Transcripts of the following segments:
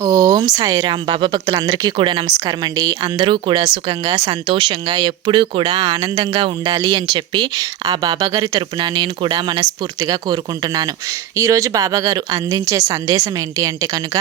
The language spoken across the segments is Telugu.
ఓం సాయిరాం. బాబా భక్తులందరికీ కూడా నమస్కారం అండి. అందరూ కూడా సుఖంగా, సంతోషంగా, ఎప్పుడూ కూడా ఆనందంగా ఉండాలి అని చెప్పి ఆ బాబాగారి తరపున నేను కూడా మనస్ఫూర్తిగా కోరుకుంటున్నాను. ఈరోజు బాబాగారు అందించే సందేశం ఏంటి అంటే కనుక,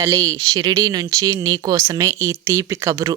తల్లి షిరిడీ నుంచి నీ కోసమే ఈ తీపి కబురు.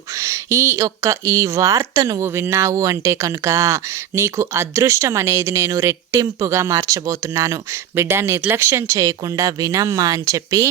ఈ వార్త నువ్వు విన్నావు అంటే కనుక నీకు అదృష్టం అనేది నేను రెట్టింపుగా మార్చబోతున్నాను. బిడ్డ, నిర్లక్ష్యం చేయకుండా వినమ్మా అని చెప్పి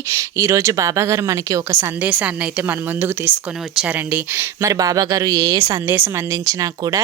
ఈరోజు బాబాగారు మనకి ఒక సందేశాన్ని అయితే మన ముందుకు తీసుకొని వచ్చారండి. మరి బాబాగారు ఏ సందేశం అందించినా కూడా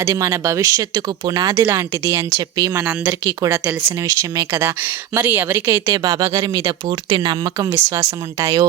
అది మన భవిష్యత్తుకు పునాది లాంటిది అని చెప్పి మనందరికీ కూడా తెలిసిన విషయమే కదా. మరి ఎవరికైతే బాబాగారి మీద పూర్తి నమ్మకం, విశ్వాసం ఉంటాయో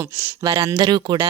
వారందరూ కూడా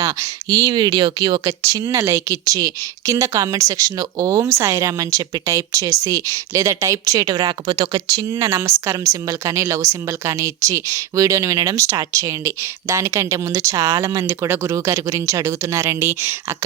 ఈ వీడియోకి ఒక చిన్న లైక్ ఇచ్చి కింద కామెంట్ సెక్షన్లో ఓం సాయిరామ్ అని చెప్పి టైప్ చేసి, లేదా టైప్ చేయటం రాకపోతే ఒక చిన్న నమస్కారం సింబల్ కానీ లవ్ సింబల్ కానీ ఇచ్చి వీడియోని వినడం స్టార్ట్ చేయండి. దానికంటే ముందు చాలామంది కూడా గురువుగారి గురించి అడుగుతున్నారండి. అక్క,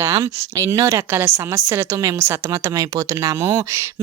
ఎన్నో రకాల సమస్యలతో మేము సతమతమైపోతున్నాము,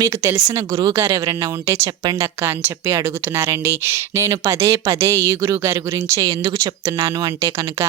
మీకు తెలిసిన గురువుగారు ఎవరన్నా ఉంటే చెప్పండి అక్క అని చెప్పి అడుగుతున్నారండి. నేను పదే పదే ఈ గురువుగారి గురించే ఎందుకు చెప్తున్నాను అంటే కనుక,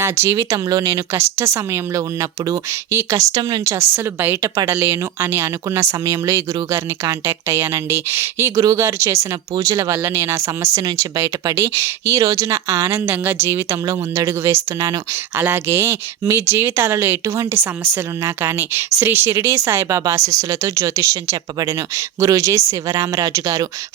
నా జీవితంలో నేను కష్ట సమయంలో ఉన్నప్పుడు, ఈ కష్టం నుంచి అస్సలు బయటపడలేను అని అనుకున్న సమయంలో ఈ గురువుగారిని కాంటాక్ట్ అయ్యానండి. ఈ గురువుగారు చేసిన పూజల వల్ల నేను ఆ సమస్య నుంచి బయటపడి ఈ రోజున ఆనందంగా జీవితంలో ముందడుగు వేస్తున్నాను. అలాగే మీ జీవితాలలో ఎటువంటి సమస్యలున్నా కానీ శ్రీ షిరిడీ సాయిబాబా ఆశీస్సులతో జ్యోతిష్యం చెప్పబడెను. గురూజీ శివరామరాజు గారు.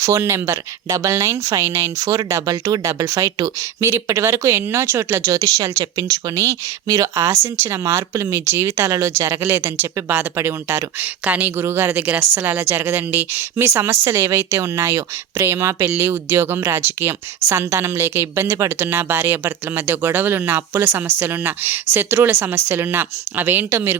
Phone number 9959422552. మీరు ఇప్పటి వరకు ఎన్నో చోట్ల జ్యోతిష్యాలు చెప్పించుకొని మీరు ఆశించిన మార్పులు మీ జీవితాలలో జరగలేదని చెప్పి బాధపడి ఉంటారు. కానీ గురువుగారి దగ్గర అస్సలు అలా జరగదండి. మీ సమస్యలు ఏవైతే ఉన్నాయో, ప్రేమ, పెళ్లి, ఉద్యోగం, రాజకీయం, సంతానం లేక ఇబ్బంది పడుతున్న భార్యాభర్తల మధ్య గొడవలున్న, అప్పుల సమస్యలున్న, శత్రువుల సమస్యలున్న, అవేంటో మీరు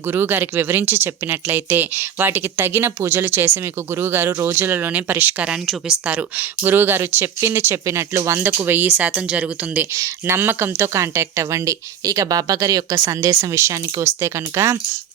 గురువుగారికి వివరించి చెప్పినట్లయితే వాటికి తగిన పూజలు చేసి మీకు గురువుగారు రోజులలోనే పరిష్కారాన్ని చూపిస్తారు. గురువుగారు చెప్పింది చెప్పినట్లు 100కు 1000% జరుగుతుంది. నమ్మకంతో కాంటాక్ట్ అవ్వండి. ఇక బాబాగారి యొక్క సందేశం విషయానికి వస్తే కనుక,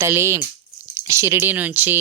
తల్లి షిరిడీ నుంచి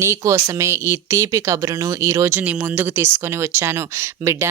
నీ కోసమే ఈ తీపి కబురును ఈరోజు నీ ముందుకు తీసుకొని వచ్చాను. బిడ్డ,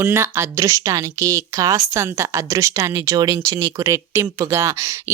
ఉన్న అదృష్టానికి కాస్తంత అదృష్టాన్ని జోడించి నీకు రెట్టింపుగా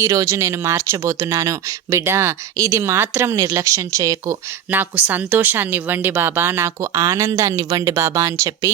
ఈరోజు నేను మార్చబోతున్నాను. బిడ్డ, ఇది మాత్రం నిర్లక్ష్యం చేయకు. నాకు సంతోషాన్ని ఇవ్వండి బాబా, నాకు ఆనందాన్ని ఇవ్వండి బాబా అని చెప్పి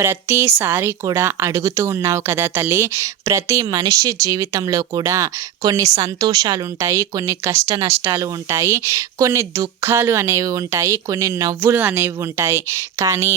ప్రతిసారి కూడా అడుగుతూ ఉన్నావు కదా తల్లి. ప్రతి మనిషి జీవితంలో కూడా కొన్ని సంతోషాలు ఉంటాయి, కొన్ని కష్ట నష్టాలు ఉంటాయి, కొన్ని దుఃఖాలు అనేవి ఉంటాయి, కొన్ని నవ్వులు అనేవి ఉంటాయి. కానీ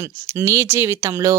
నీ జీవితంలో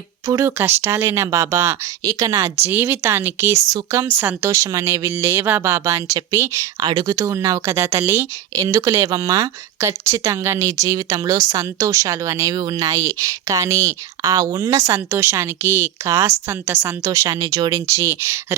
ఎప్పుడూ కష్టాలేనా బాబా, ఇక నా జీవితానికి సుఖం, సంతోషం అనేవి లేవా బాబా అని చెప్పి అడుగుతూ ఉన్నావు కదా తల్లి. ఎందుకు లేవమ్మా? ఖచ్చితంగా నీ జీవితంలో సంతోషాలు అనేవి ఉన్నాయి. కానీ ఆ ఉన్న సంతోషానికి కాస్తంత సంతోషాన్ని జోడించి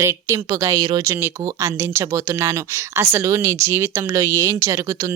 రెట్టింపుగా ఈరోజు నీకు అందించబోతున్నాను. అసలు నీ జీవితంలో ఏం జరుగుతుంది,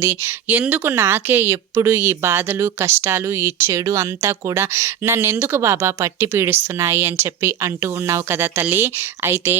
ఎందుకు నాకే ఎప్పుడు ఈ బాధలు, కష్టాలు, ఈ చెడు అంతా కూడా నన్నెందుకు బాబా పట్టి పీడిస్తున్నాయి అని చెప్పి అంటూ ఉన్నావు కదా తల్లి. అయితే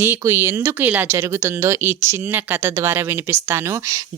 నీకు ఎందుకు ఇలా జరుగుతుందో ఈ చిన్న కథ ద్వారా వినిపిస్తాను.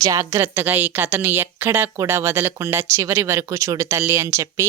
జాగ్రత్తగా ఈ కథను ఎక్కడా కూడా వదలకుండా చివరి వరకు చూడు తల్లి అని చెప్పి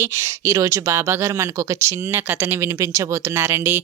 ఈరోజు బాబాగారు మనకు ఒక చిన్న కథని వినిపించబోతున్నారండి.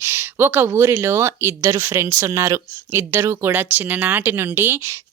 ఒక ఊరిలో ఇద్దరు ఫ్రెండ్స్ ఉన్నారు. ఇద్దరూ కూడా చిన్ననాటి నుండి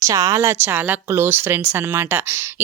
చాలా చాలా క్లోజ్ ఫ్రెండ్స్ అనమాట.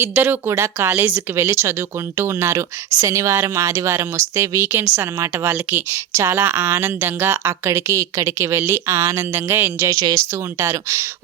ఇద్దరూ కూడా కాలేజీకి వెళ్ళి చదువుకుంటూ ఉన్నారు. శనివారం, ఆదివారం వస్తే వీకెండ్స్ అనమాట వాళ్ళకి. చాలా ఆనందంగా అక్కడికి ఇక్కడికి వెళ్ళి ఆనందంగా ఎంజాయ్ చేస్తూ ఉంటారు.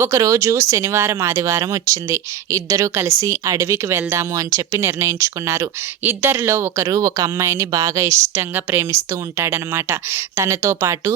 ఒకరోజు శనివారం, ఆదివారం వచ్చింది. ఇద్దరూ కలిసి అడవికి వెళ్దాము అని చెప్పి నిర్ణయించుకున్నారు. ఇద్దరిలో ఒకరు ఒక అమ్మాయిని బాగా ఇష్టంగా ప్రేమిస్తూ ఉంటాడనమాట. తనతో పాటు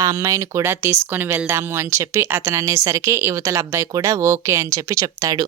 ఆ అమ్మాయిని కూడా తీసుకొని వెళ్దాము అని చెప్పి అతను అనేసరికి యువతల అబ్బాయి కూడా ఓకే అని చెప్పి చెప్తాడు.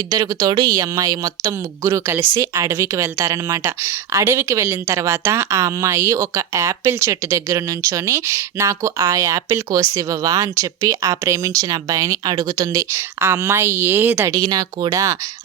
ఇద్దరికి తోడు ఈ అమ్మాయి, మొత్తం ముగ్గురు కలిసి అడవికి వెళ్తారనమాట. అడవికి వెళ్ళిన తర్వాత ఆ అమ్మాయి ఒక యాపిల్ చెట్టు దగ్గర నుంచొని నాకు ఆ యాపిల్ కోసివ్వవా అని చెప్పి ఆ ప్రేమించిన అబ్బాయిని అడుగుతుంది. ఆ అమ్మాయి ఏది అడిగినా కూడా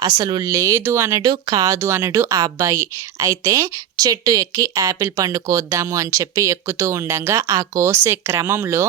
అసలు లేదు అనడు, కాదు అనడు ఆ అబ్బాయి. అయితే చెట్టు ఎక్కి యాపిల్ పండు కోద్దాము అని చెప్పి ఎక్కుతూ ఉండగా ఆ కోసే క్రమంలో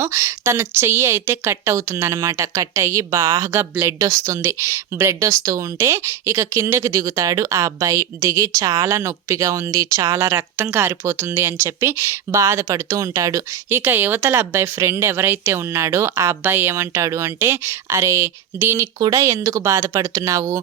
తన చెయ్యి అయితే కట్ అవుతుందన్నమాట. కట్ అయ్యి బాగా బ్లడ్ వస్తుంది. బ్లడ్ వస్తూ ఉంటే ఇక కిందకి దిగుతాడు ఆ అబ్బాయి. దిగి చాలా నొప్పిగా ఉంది, చాలా రక్తం కారిపోతుంది అని చెప్పి బాధపడుతూ ఉంటాడు. ఇక యువతల అబ్బాయి ఫ్రెండ్ ఎవరైతే ఉన్నాడో ఆ అబ్బాయి ఏమంటాడు అంటే, అరే దీనికి కూడా ఎందుకు బాధపడుతున్నావు,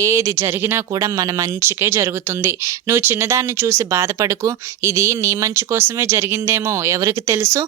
ఏది జరిగినా కూడా మన మంచికే జరుగుతుంది, నువ్వు చిన్నదాన్ని చూసి బాధపడకు, ఇది నీ మంచి కోసమే జరిగిందేమో ఎవరికి తెలుసు,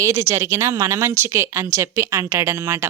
ఏది జరిగినా మన మంచికే అని చెప్పి అంటాడనమాట.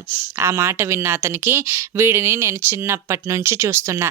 ఆ మాట విన్న అతనికి, వీడిని నేను చిన్నప్పటి నుంచి చూస్తున్నా,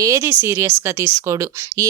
ఏది సీరియస్గా తీసుకోడు,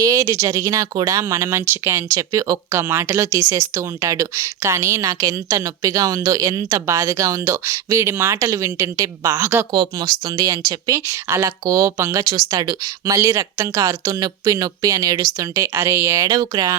ఏది జరిగినా కూడా మన మంచికే అని చెప్పి ఒక్క మాటలో తీసేస్తూ ఉంటాడు. కానీ నాకెంత నొప్పిగా ఉందో, ఎంత బాధగా ఉందో, వీడి మాటలు వింటుంటే బాగా కోపం వస్తుంది అని చెప్పి అలా కోపంగా చూస్తాడు. మళ్ళీ రక్తం కారుతూ నొప్పి నొప్పి అని ఏడుస్తుంటే, అరే ఏడవుకురా,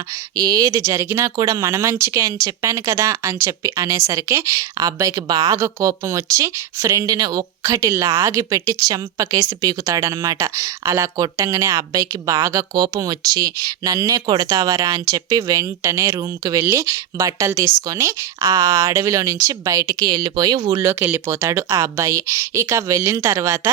ఏది జరిగినా కూడా మన మంచికే అని చెప్పాను కదా అని చెప్పి అనేసరికి ఆ అబ్బాయికి బాగా కోపం వచ్చి ఫ్రెండ్ని ఒక్కటి లాగి పెట్టి చెంపకేసి పీకుతాడనమాట. అలా కొట్టంగానే ఆ అబ్బాయికి బాగా కోపం వచ్చి, నన్నే కొడతావరా అని చెప్పి వెంటనే రూమ్కి వెళ్ళి బట్టలు తీసుకొని ఆ అడవిలో నుంచి బయటికి వెళ్ళిపోయి ఊళ్ళోకి వెళ్ళిపోతాడు ఆ అబ్బాయి. ఇక వెళ్ళిన తర్వాత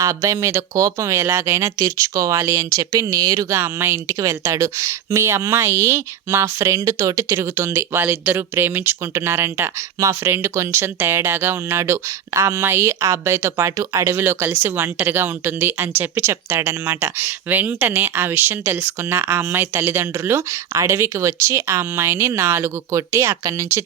ఆ అబ్బాయి మీద కోపం ఎలాగైనా తీర్చుకోవాలి అని చెప్పి నేరుగా అమ్మాయి ఇంటికి వెళ్తాడు. మీ అమ్మాయి మా ఫ్రెండ్ తోటి తిరుగుతుంది, వాళ్ళిద్దరూ ప్రేమించుకుంటున్నారంట, మా ఫ్రెండ్ కొంచెం తేడాగా ఉన్నాడు, ఆ అమ్మాయి ఆ అబ్బాయితో పాటు అడవిలో కలిసి ఒంటరిగా ఉంటుంది అని చెప్పి చెప్తాడనమాట. వెంటనే ఆ విషయం తెలుసుకున్న ఆ అమ్మాయి తల్లిదండ్రులు అడవికి వచ్చి ఆ అమ్మాయిని 4 కొట్టి అక్కడి నుంచి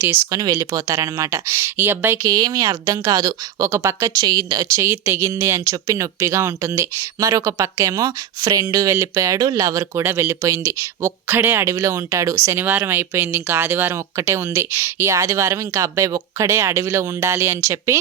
తీసుకొని వెళ్ళిపోతారనమాట. ఈ అబ్బాయికి ఏమీ అర్థం కాదు. ఒక పక్క చెయ్యి తెగింది అని చెప్పి నొప్పిగా ఉంటుంది, మరొక పక్క ఏమో ఫ్రెండ్ వెళ్ళిపోయాడు, లవర్ కూడా వెళ్ళిపోయింది, ఒక్కడే అడవిలో ఉంటాడు. శనివారం అయిపోయింది, ఇంకా ఆదివారం ఒక్కటే ఉంది. ఈ ఆదివారం ఇంకా అబ్బాయి ఒక్కడే అడవిలో ఉండాలి అని చెప్పి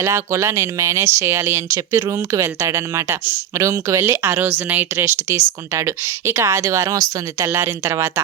ఎలాగోలా నేను మేనేజ్ చేయాలి అని చెప్పి రూమ్కి వెళ్తాడనమాట. రూమ్కి వెళ్ళి ఆ రోజు నైట్ రెస్ట్ తీసుకుంటాడు. ఇక ఆదివారం వస్తుంది. తెల్లారిన తర్వాత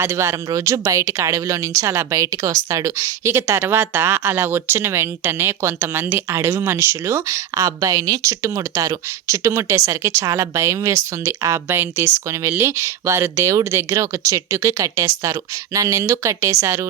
ఆదివారం రోజు బయటికి అడవిలో నుంచి అలా బయటికి వస్తాడు. ఇక తర్వాత అలా వచ్చిన వెంటనే కొంతమంది అడవి మనుషులు ఆ అబ్బాయిని చుట్టుముడతారు. చుట్టుముట్టేసరికి చాలా భయం వేస్తుంది. ఆ అబ్బాయిని తీసుకొని వెళ్ళి వారు దేవుడి దగ్గర ఒక చెట్టుకి కట్టేస్తారు. నన్నెందుకు కట్టేశారు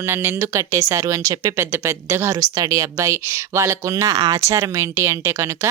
అని చెప్పి పెద్ద పెద్దగా అరుస్తాడు ఈ అబ్బాయి. వాళ్ళకున్న ఆచారం ఏంటి అంటే కనుక,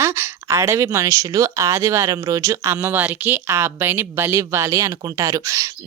అడవి మనుషులు ఆదివారం రోజు అమ్మవారికి ఆ అబ్బాయిని బలివ్వాలి అనుకుంటారు.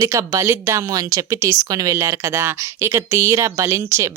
ఇక బలిద్దాము అని చెప్పి తీసుకొని వెళ్ళారు కదా, ఇక తీరా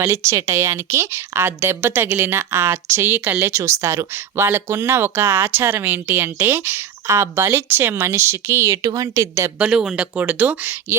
బలిచ్చే టయానికి ఆ దెబ్బ తగిలిన ఆ చెయ్యి కళ్ళే చూస్తారు. వాళ్ళకున్న ఒక ఆచారం ఏంటి అంటే, ఆ బలిచ్చే మనిషికి ఎటువంటి దెబ్బలు ఉండకూడదు,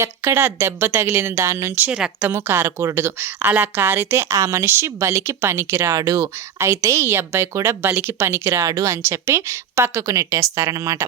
ఎక్కడ దెబ్బ తగిలిన దాని నుంచి రక్తము కారకూడదు, అలా కారితే ఆ మనిషి బలికి పనికిరాడు, అయితే ఈ అబ్బాయి కూడా బలికి పనికిరాడు అని చెప్పి పక్కకు నెట్టేస్తారనమాట.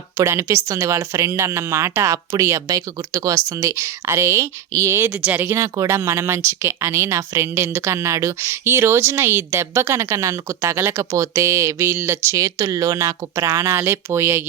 అప్పుడు అనిపిస్తుంది వాళ్ళ ఫ్రెండ్ అన్న మాట అప్పుడు ఈ అబ్బాయికి గుర్తుకు వస్తుంది, అరే ఏది జరిగినా కూడా మన మంచికే అని నా ఫ్రెండ్ ఎందుకన్నాడు, ఈ రోజున ఈ దెబ్బ కనుక నాకు తగలకపోతే వీళ్ళ చేతుల్లో నాకు ప్రాణాలే పోయాయి,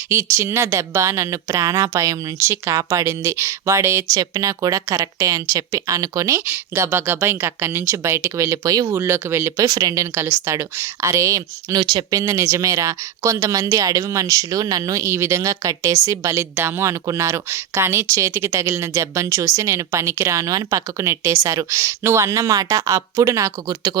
ఈ చిన్న దెబ్బ నన్ను ప్రాణాపాయం నుంచి కాపాడింది, వాడు ఏది చెప్పినా కూడా కరెక్టే అని చెప్పి అనుకొని గబగబా ఇంక అక్కడి నుంచి బయటికి వెళ్ళిపోయి ఊళ్ళోకి వెళ్ళిపోయి ఫ్రెండ్ని కలుస్తాడు. అరే నువ్వు చెప్పింది నిజమేరా, కొంతమంది అడవి మనుషులు నన్ను ఈ విధంగా కట్టేసి బలిద్దాము అనుకున్నారు, కానీ చేతికి తగిలిన దెబ్బను చూసి నేను పనికిరాను అని పక్కకు నెట్టేశారు. నువ్వు అన్నమాట అప్పుడు నాకు గుర్తుకు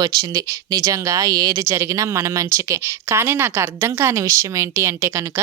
వచ్చింది, నిజంగా ఏది జరిగినా మన మంచికే, కానీ నాకు అర్థం కాని విషయం ఏంటి అంటే కనుక,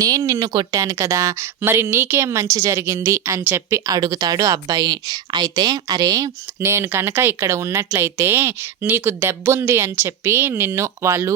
నేను నిన్ను కొట్టాను కదా, మరి నీకేం మంచి జరిగింది అని చెప్పి అడుగుతాడు అబ్బాయిని. అయితే అరే నేను కనుక ఇక్కడ ఉన్నట్లయితే నీకు దెబ్బుంది అని చెప్పి నిన్ను వాళ్ళు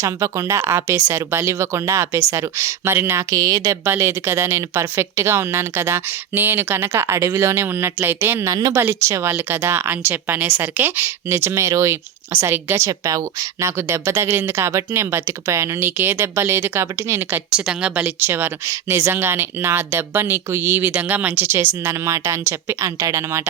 చంపకుండా ఆపేశారు, బలివ్వకుండా ఆపేశారు, మరి నాకు ఏ దెబ్బ లేదు కదా, నేను పర్ఫెక్ట్గా ఉన్నాను కదా, నేను కనుక అడవిలోనే ఉన్నట్లయితే నన్ను బలిచ్చేవాళ్ళు కదా అని చెప్పి అనేసరికి, నిజమే రోయ్ సరిగ్గా చెప్పావు, నాకు దెబ్బ తగిలింది కాబట్టి నేను బతికిపోయాను, నీకే దెబ్బ లేదు కాబట్టి నేను ఖచ్చితంగా బలిచ్చేవారు, నిజంగానే నా దెబ్బ నీకు ఈ విధంగా మంచి చేసిందనమాట అని చెప్పి అంటాడనమాట.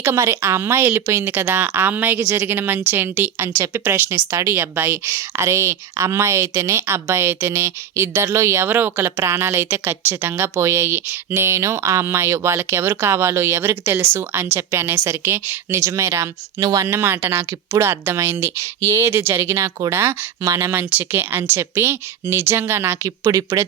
ఇక మరి ఆ అమ్మాయి వెళ్ళిపోయింది కదా, ఆ అమ్మాయికి జరిగిన మంచి ఏంటి అని చెప్పి ప్రశ్నిస్తాడు ఈ అబ్బాయి. అరే అమ్మాయి అయితేనే అబ్బాయి అయితేనే ఇద్దరిలో ఎవరో ఒకళ్ళ ప్రాణాలు అయితే ఖచ్చితంగా పోయాయి, నేను ఆ అమ్మాయి వాళ్ళకి ఎవరు కావాలో ఎవరికి తెలుసు అని చెప్పి అనేసరికి, నిజమేరా నువ్వు అన్నమాట నాకు ఇప్పుడు అర్థమైంది, ఏది జరిగినా కూడా మన మంచికే అని చెప్పి నిజంగా నాకు ఇప్పుడిప్పుడే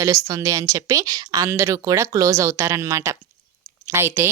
తెలుస్తుంది అని చెప్పి అందరూ కూడా క్లోజ్ అవుతారనమాట. అయితే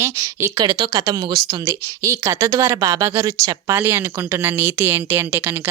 ఇక్కడితో కథ ముగుస్తుంది. ఈ కథ ద్వారా బాబాగారు చెప్పాలి అనుకుంటున్న నీతి ఏంటి అంటే కనుక,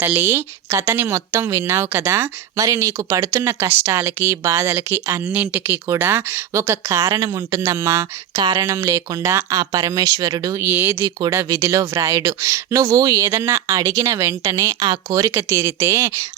తల్లి కథని మొత్తం విన్నావు కదా, మరి నీకు పడుతున్న కష్టాలకి బాధలకి అన్నింటికీ కూడా ఒక కారణం ఉంటుందమ్మా. కారణం లేకుండా ఆ పరమేశ్వరుడు ఏది కూడా విధిలో వ్రాయడు. నువ్వు ఏదన్నా అడిగిన వెంటనే ఆ కోరిక తీరితే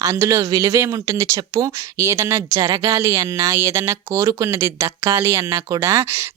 అందులో విలువేముంటుంది చెప్పు. ఏదన్నా జరగాలి అన్నా, ఏదన్నా కోరుకున్నది దక్కాలి అన్నా కూడా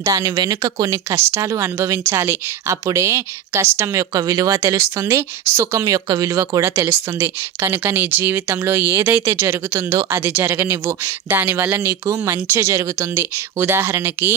దాని వెనుక కొన్ని కష్టాలు అనుభవించాలి. అప్పుడే కష్టం యొక్క విలువ తెలుస్తుంది, సుఖం యొక్క విలువ కూడా తెలుస్తుంది. కనుక నీ జీవితంలో ఏదైతే జరుగుతుందో అది జరగనివ్వు. దానివల్ల నీకు మంచి జరుగుతుంది. ఉదాహరణకి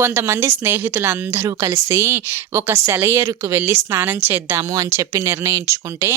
కొంతమంది స్నేహితులందరూ కలిసి ఒక సెలయేరుకు వెళ్ళి స్నానం చేద్దాము అని చెప్పి నిర్ణయించుకుంటే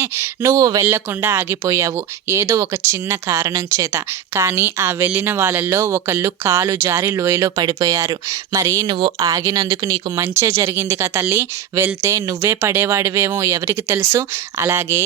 నువ్వు వెళ్లకుండా ఆగిపోయావు ఏదో ఒక చిన్న కారణం చేత. కానీ ఆ వెళ్ళిన వాళ్ళల్లో ఒకళ్ళు కాలు జారి లోయలో పడిపోయారు. మరి నువ్వు ఆగినందుకు నీకు మంచే జరిగింది కదా తల్లి. వెళ్తే నువ్వే పడేవాడివేమో ఎవరికి తెలుసు. అలాగే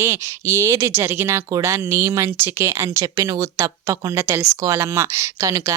ఏది జరిగినా కూడా నీ మంచికే అని చెప్పి నువ్వు తప్పకుండా తెలుసుకోవాలమ్మా. కనుక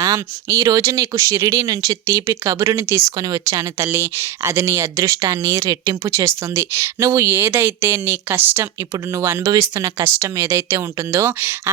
ఈరోజు నీకు షిరిడీ నుంచి తీపి కబురుని తీసుకొని వచ్చాను తల్లి. అది నీ అదృష్టాన్ని రెట్టింపు చేస్తుంది. నువ్వు ఏదైతే నీ కష్టం, ఇప్పుడు నువ్వు అనుభవిస్తున్న కష్టం ఏదైతే ఉంటుందో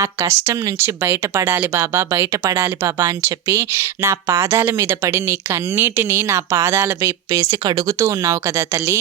ఆ కష్టం నుంచి బయటపడాలి బాబా, బయటపడాలి బాబా అని చెప్పి నా పాదాల మీద పడి నీ కన్నీటిని నా పాదాల వేసి కడుగుతూ ఉన్నావు కదా తల్లి.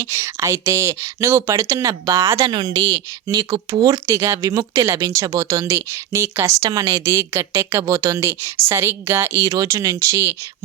అయితే నువ్వు పడుతున్న బాధ నుండి నీకు పూర్తిగా విముక్తి లభించబోతోంది. నీ కష్టం అనేది గట్టెక్కబోతోంది. సరిగ్గా ఈ రోజు నుంచి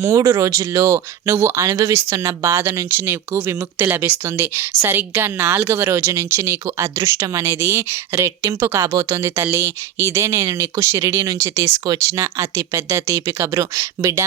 3 రోజుల్లో నువ్వు అనుభవిస్తున్న బాధ నుంచి నీకు విముక్తి లభిస్తుంది. సరిగ్గా 4వ రోజు నుంచి నీకు అదృష్టం అనేది రెట్టింపు కాబోతోంది తల్లి. ఇదే నేను నీకు షిరిడీ నుంచి తీసుకువచ్చిన అతి పెద్ద తీపి కబురు. బిడ్డ,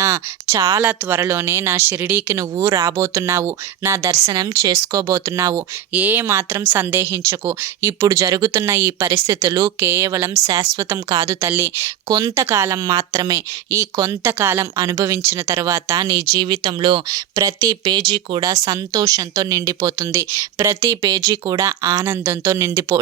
చాలా త్వరలోనే నా షిరిడీకి నువ్వు రాబోతున్నావు, నా దర్శనం చేసుకోబోతున్నావు. ఏ మాత్రం సందేహించకు. ఇప్పుడు జరుగుతున్న ఈ పరిస్థితులు కేవలం శాశ్వతం కాదు తల్లి, కొంతకాలం మాత్రమే. ఈ కొంతకాలం అనుభవించిన తర్వాత నీ జీవితంలో ప్రతి పేజీ కూడా సంతోషంతో నిండిపోతుంది. ప్రతి పేజీ కూడా ఆనందంతో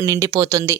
నిండిపోతుంది.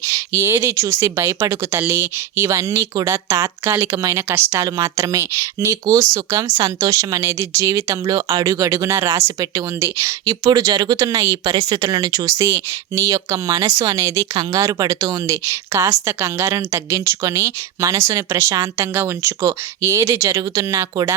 ఏది చూసి భయపడుకు తల్లి. ఇవన్నీ కూడా తాత్కాలికమైన కష్టాలు మాత్రమే. నీకు సుఖం సంతోషం అనేది జీవితంలో అడుగడుగున రాసిపెట్టి ఉంది. ఇప్పుడు జరుగుతున్న ఈ పరిస్థితులను చూసి నీ యొక్క మనసు అనేది కంగారు పడుతూ ఉంది. కాస్త కంగారును తగ్గించుకొని మనసుని ప్రశాంతంగా ఉంచుకో. ఏది జరుగుతున్నా కూడా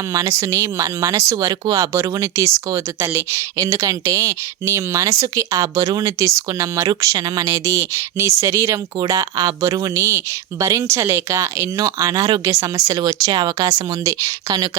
మనసు వరకు ఆ బరువుని తీసుకోవద్దు తల్లి. ఎందుకంటే నీ మనసుకి ఆ బరువుని తీసుకున్న మరుక్షణం అనేది నీ శరీరం కూడా ఆ బరువుని భరించలేక ఎన్నో అనారోగ్య సమస్యలు వచ్చే అవకాశం ఉంది. కనుక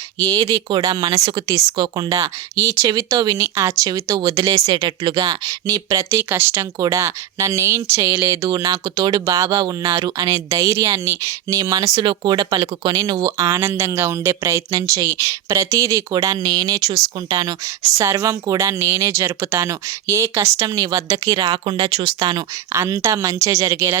ఏది కూడా మనసుకు తీసుకోకుండా ఈ చెవితో విని ఆ చెవితో వదిలేసేటట్లుగా నీ ప్రతి కష్టం కూడా నన్నేం చేయలేదు, నాకు తోడు బాబా ఉన్నారు అనే ధైర్యాన్ని నీ మనసులో కూడా పలుకుకొని నువ్వు ఆనందంగా ఉండే ప్రయత్నం చేయి. ప్రతిదీ కూడా నేనే చూసుకుంటాను, సర్వం కూడా నేనే జరుపుతాను. ఏ కష్టం నీ వద్దకి రాకుండా చూస్తాను, అంతా మంచి జరిగేలా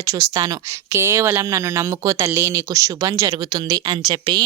చూస్తాను. కేవలం నన్ను నమ్ముకో తల్లి, నీకు శుభం జరుగుతుంది అని చెప్పి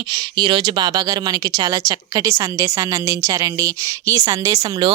ఈరోజు బాబాగారు మనకి చాలా చక్కటి సందేశాన్ని అందించారండి. ఈ సందేశంలో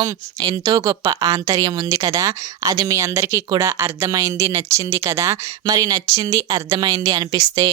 ఎంతో గొప్ప ఆంతర్యం ఉంది కదా. అది మీ అందరికీ కూడా అర్థమైంది, నచ్చింది కదా. మరి నచ్చింది, అర్థమైంది అనిపిస్తే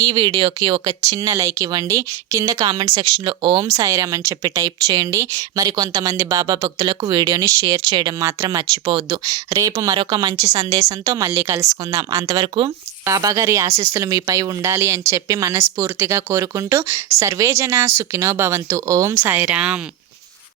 ఈ వీడియోకి ఒక చిన్న లైక్ ఇవ్వండి. కింద కామెంట్ సెక్షన్లో ఓం సాయిరామ్ అని చెప్పి టైప్ చేయండి. మరి కొంతమంది బాబా భక్తులకు వీడియోని షేర్ చేయడం మాత్రం మర్చిపోవద్దు. రేపు మరొక మంచి సందేశంతో మళ్ళీ కలుసుకుందాం. అంతవరకు బాబాగారి ఆశీస్సులు మీపై ఉండాలి అని చెప్పి మనస్ఫూర్తిగా కోరుకుంటూ సర్వేజన సుఖినో భవంతు. ఓం సాయిరామ్.